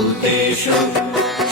सर्वभूतेषु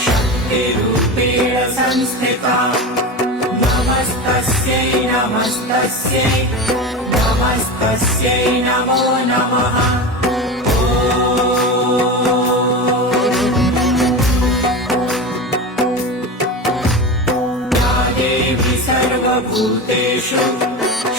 शक्तिरूपेण संस्थिता नमस्तस्यै नमस्तस्यै नमस्तस्यै नमो नमः। या देवी सर्वभूतेषु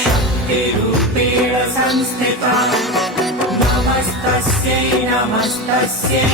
शक्तिरूपेण संस्थिता नमस्तस्यै नमस्तस्यै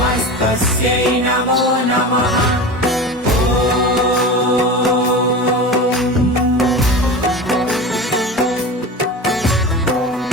नमस्तस्यै नमो नमः।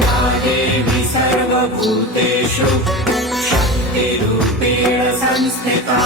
या देवी सर्वभूतेषु शक्तिरूपेण संस्थिता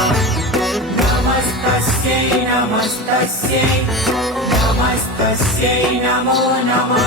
नमस्तस्यै नमस्तस्यै नमस्तस्यै नमो नमः।